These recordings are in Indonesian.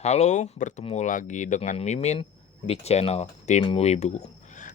Halo, bertemu lagi dengan Mimin di channel Tim Wibu.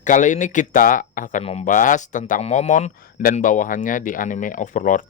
Kali ini kita akan membahas tentang Momon dan bawahannya di anime Overlord.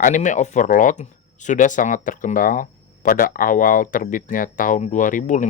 Anime Overlord sudah sangat terkenal pada awal terbitnya tahun 2015.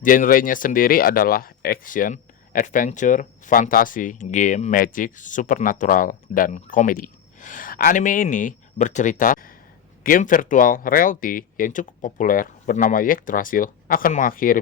Genrenya sendiri adalah action, adventure, fantasi, game, magic, supernatural, dan komedi. Anime ini bercerita game virtual reality yang cukup populer bernama Yggdrasil akan mengakhiri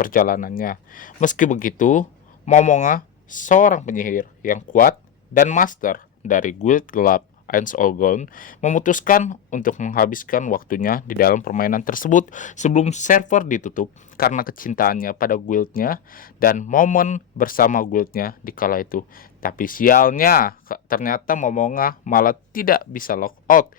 perjalanannya. Meski begitu, Momonga, seorang penyihir yang kuat dan master dari guild gelap Ainz Olgon, memutuskan untuk menghabiskan waktunya di dalam permainan tersebut sebelum server ditutup karena kecintaannya pada guildnya dan momen bersama guildnya di kala itu. Tapi sialnya, ternyata Momonga malah tidak bisa logout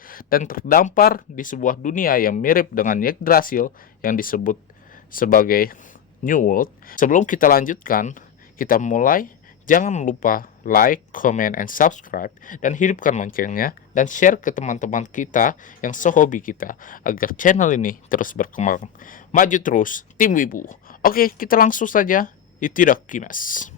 dan terdampar di sebuah dunia yang mirip dengan Yggdrasil yang disebut sebagai New World. Sebelum kita lanjutkan, kita mulai. Jangan lupa like, comment, and subscribe, dan hidupkan loncengnya, dan share ke teman-teman kita yang sehobi kita, agar channel ini terus berkembang. Maju terus, tim Wibu. Oke, kita langsung saja. Itadakimasu.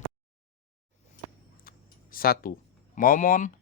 1. Momon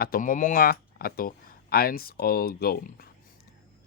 atau Momonga atau Ainz Olgon.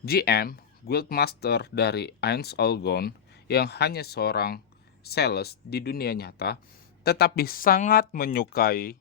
GM, Guildmaster dari Ainz Olgon yang hanya seorang sales di dunia nyata, tetapi sangat menyukai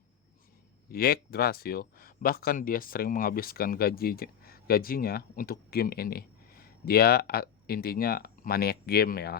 Yggdrasil, bahkan dia sering menghabiskan gajinya untuk game ini. Dia intinya maniak game ya.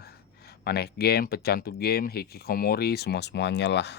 Maniak game, pecandu game, hikikomori, semuanya lah.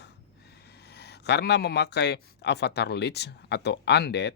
Karena memakai avatar lich atau undead,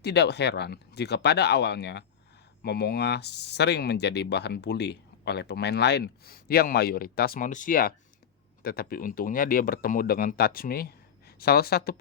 tidak heran jika pada awalnya Momonga sering menjadi bahan bully oleh pemain lain yang mayoritas manusia. Tetapi untungnya dia bertemu dengan Touchme, salah satu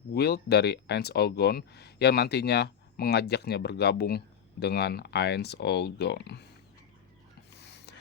guild dari Ainz Olgon yang nantinya mengajaknya bergabung dengan Ainz Olgon.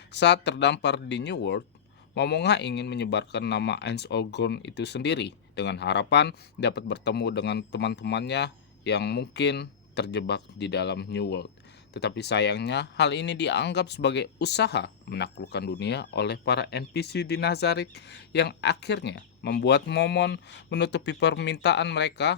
Saat terdampar di New World, Momonga ingin menyebarkan nama Ainz Olgon itu sendiri dengan harapan dapat bertemu dengan teman-temannya yang mungkin terjebak di dalam New World. Tetapi sayangnya hal ini dianggap sebagai usaha menaklukkan dunia oleh para NPC di Nazarick yang akhirnya membuat Momon menutupi permintaan mereka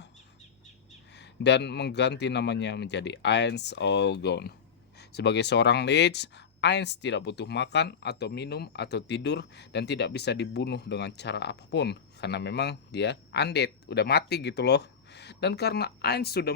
dan mengganti namanya menjadi Ainz Olgon. Sebagai seorang lich, Ainz tidak butuh makan atau minum atau tidur dan tidak bisa dibunuh dengan cara apapun karena memang dia undead, udah mati gitu loh. Dan karena Ainz sudah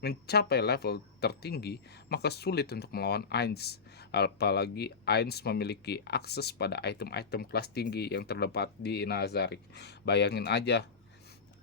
mencapai level tertinggi, maka sulit untuk melawan Ainz. Apalagi Ainz memiliki akses pada item-item kelas tinggi yang terdapat di Nazarick. Bayangin aja,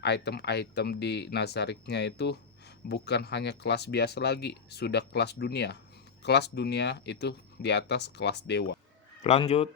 item-item di Nazaricknya itu bukan hanya kelas biasa lagi, sudah kelas dunia. Kelas dunia itu di atas kelas dewa. Lanjut.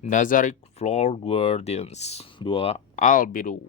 Nazarick Floor Guardians 2 Albedo.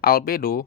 Albedo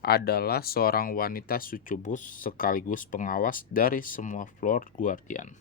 adalah seorang wanita sucubus sekaligus pengawas dari semua Floor Guardian.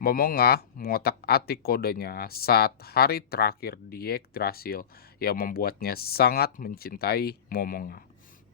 Momonga mengotak-atik kodenya saat hari terakhir di Yggdrasil yang membuatnya sangat mencintai Momonga.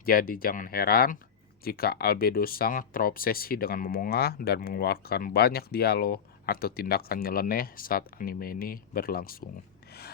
Jadi jangan heran jika Albedo sangat terobsesi dengan Momonga dan mengeluarkan banyak dialog atau tindakan nyeleneh saat anime ini berlangsung.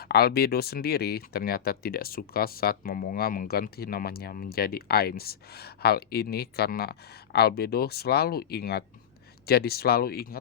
Albedo sendiri ternyata tidak suka saat Momonga mengganti namanya menjadi Ainz. Hal ini karena Albedo selalu ingat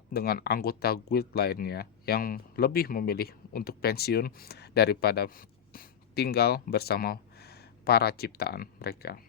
dengan anggota guild lainnya yang lebih memilih untuk pensiun daripada tinggal bersama para ciptaan mereka.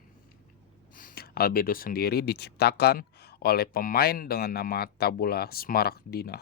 Albedo sendiri diciptakan oleh pemain dengan nama Tabula Smaragdina.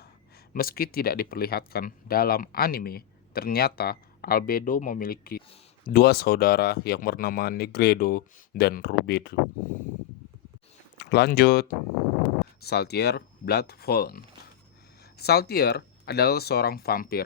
Meski tidak diperlihatkan dalam anime, ternyata Albedo memiliki dua saudara yang bernama Negredo dan Rubedo. Lanjut. Saltier Bloodfallen. Saltier adalah seorang vampir.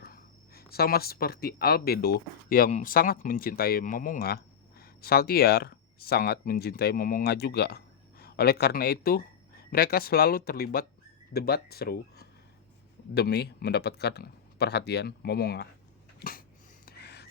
Sama seperti Albedo yang sangat mencintai Momonga, Saltier sangat mencintai Momonga juga. Oleh karena itu, mereka selalu terlibat debat seru demi mendapatkan perhatian Momonga.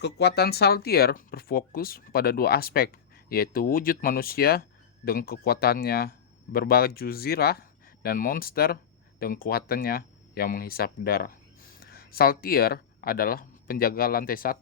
Kekuatan Saltier berfokus pada dua aspek, yaitu wujud manusia dengan kekuatannya berbaju zirah dan monster dengan kekuatannya yang menghisap darah. Saltier adalah penjaga lantai 1,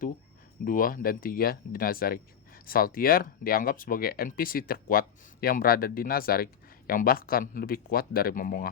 2, dan 3 di Nazarick. Saltier dianggap sebagai NPC terkuat yang berada di Nazarick, yang bahkan lebih kuat dari Momonga.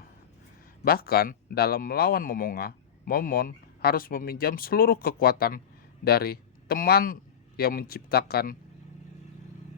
Bahkan dalam melawan Momonga, Momon harus meminjam seluruh kekuatan dari teman yang menciptakan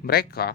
mereka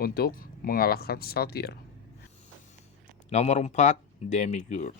untuk mengalahkan Saltier. Nomor 4, Demigurd.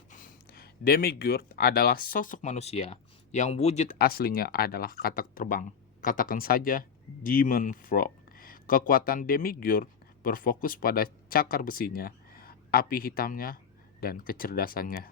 Demigurd adalah sosok manusia yang wujud aslinya adalah katak terbang. Katakan saja Demon Frog. Kekuatan Demigurd berfokus pada cakar besinya, api hitamnya, dan kecerdasannya.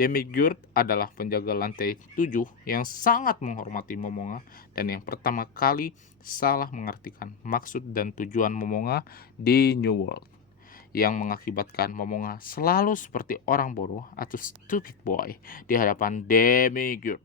Demigurd adalah penjaga lantai 7 yang sangat menghormati Momonga dan yang pertama kali salah mengartikan maksud dan tujuan Momonga di New World, yang mengakibatkan Momonga selalu seperti orang bodoh atau stupid boy di hadapan Demigurd.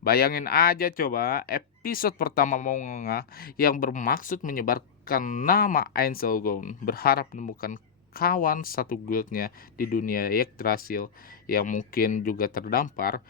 Bayangin aja coba episode pertama Momonga yang bermaksud menyebarkan nama Einzelgaunt berharap menemukan kawan satu guildnya di dunia Yggdrasil yang mungkin juga terdampar,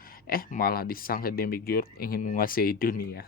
malah disangka Demigurd ingin menguasai dunia.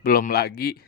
Belum lagi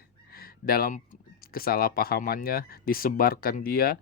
dalam kesalahpahamannya disebarkan dia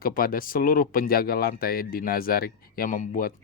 kepada seluruh penjaga lantai di Nazarick yang membuat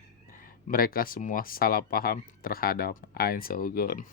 mereka semua salah paham terhadap Einzelgaunt.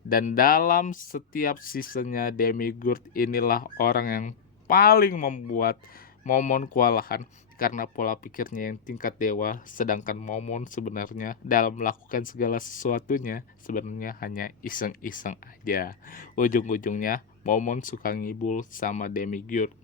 Dan dalam setiap seasonnya Demigurd inilah orang yang paling membuat Momon kewalahan karena pola pikirnya yang tingkat dewa, sedangkan Momon sebenarnya dalam melakukan segala sesuatunya sebenarnya hanya iseng-iseng aja. Ujung-ujungnya Momon suka ngibul sama Demigurd.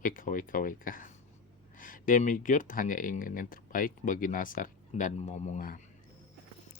WKWKWK. Demigurd hanya ingin yang terbaik bagi Nazarick dan Momonga.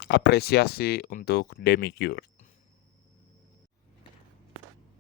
Apresiasi untuk Demigurd.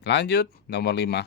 Lanjut, nomor 5,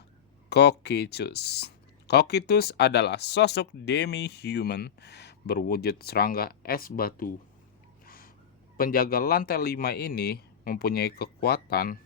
Cocytus. Cocytus adalah sosok demi-human berwujud serangga es batu. Penjaga lantai 5 ini mempunyai kekuatan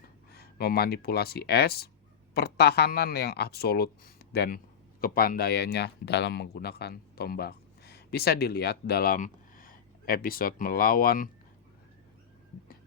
memanipulasi es, pertahanan yang absolut, dan kepandaiannya dalam menggunakan tombak. Bisa dilihat dalam episode melawan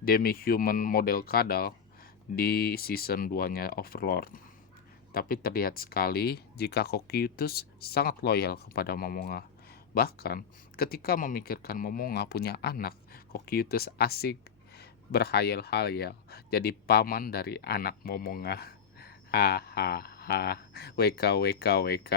demi-human model kadal di season 2-nya Overlord. Tapi terlihat sekali jika Cocytus sangat loyal kepada Momonga. Bahkan ketika memikirkan Momonga punya anak, Cocytus asik berhayal-hayal jadi paman dari anak Momonga. Hahaha, WKWKWK,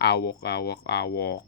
awok.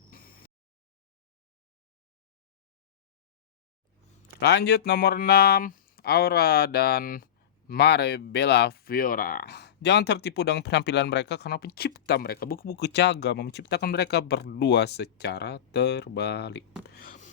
Lanjut nomor 6, Aura dan Mare Bellafiora. Jangan tertipu dengan penampilan mereka karena pencipta mereka, buku-buku Caga, menciptakan mereka berdua secara terbalik.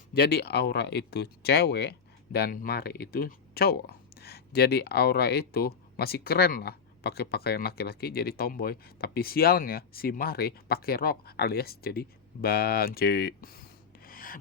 Jadi Aura itu cewek dan Mare itu cowok. Jadi Aura itu masih keren lah pakai pakaian laki-laki jadi tomboy, tapi sialnya si Mare pakai rok alias jadi banci.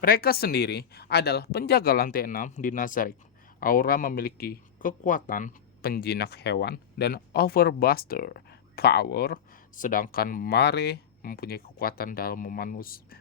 Mereka sendiri adalah penjaga lantai 6 di Nazarick. Aura memiliki kekuatan penjinak hewan dan overbuster power, sedangkan Mare mempunyai kekuatan dalam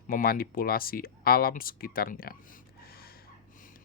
memanipulasi alam sekitarnya.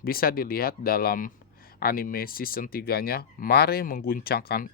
Bisa dilihat dalam anime season 3-nya, Mare mengguncangkan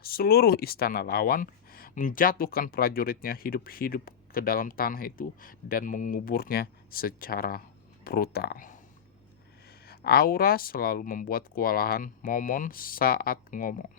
seluruh istana lawan, menjatuhkan prajuritnya hidup-hidup ke dalam tanah itu dan menguburnya secara brutal. Aura selalu membuat kewalahan Momon saat ngomong.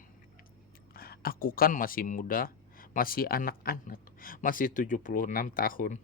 Aku kan masih muda, masih anak-anak, masih 76 tahun.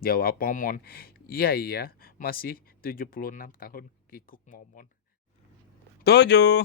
Jawab Momon. Iya, masih 76 tahun, kikuk Momon. 7.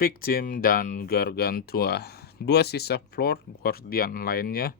Victim dan Gargantua. Dua sisa Floor Guardian lainnya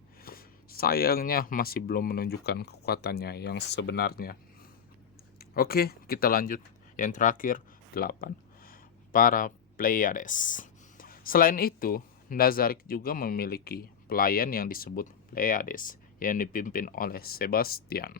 sayangnya masih belum menunjukkan kekuatannya yang sebenarnya. Oke, kita lanjut. Yang terakhir, 8. Para Pleiades. Selain itu, Nazarick juga memiliki pelayan yang disebut Pleiades yang dipimpin oleh Sebastian,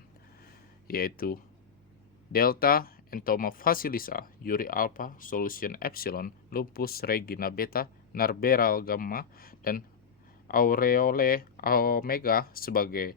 yaitu Delta, Entoma Facilisa, Yuri Alpha, Solution Epsilon, Lupus Regina Beta, Narberal Gamma, dan Aureole Omega sebagai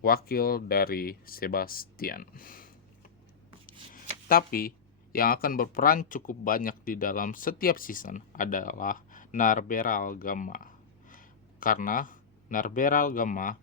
wakil dari Sebastian. Tapi yang akan berperan cukup banyak di dalam setiap season adalah Narberal Gamma. Karena Narberal Gamma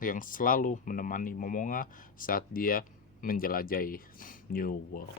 yang selalu menemani Momonga saat dia menjelajahi New World.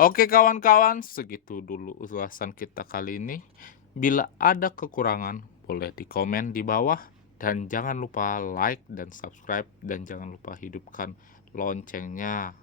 Oke kawan-kawan, segitu dulu ulasan kita kali ini. Bila ada kekurangan, boleh dikomen di bawah. Dan jangan lupa like dan subscribe. Dan jangan lupa hidupkan loncengnya.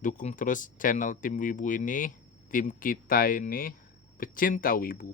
Dukung terus channel Tim Wibu ini. Tim kita ini pecinta Wibu.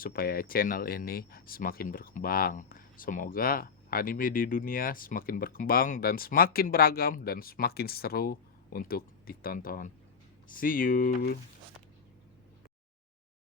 Supaya channel ini semakin berkembang. Semoga anime di dunia semakin berkembang dan semakin beragam dan semakin seru untuk ditonton. See you.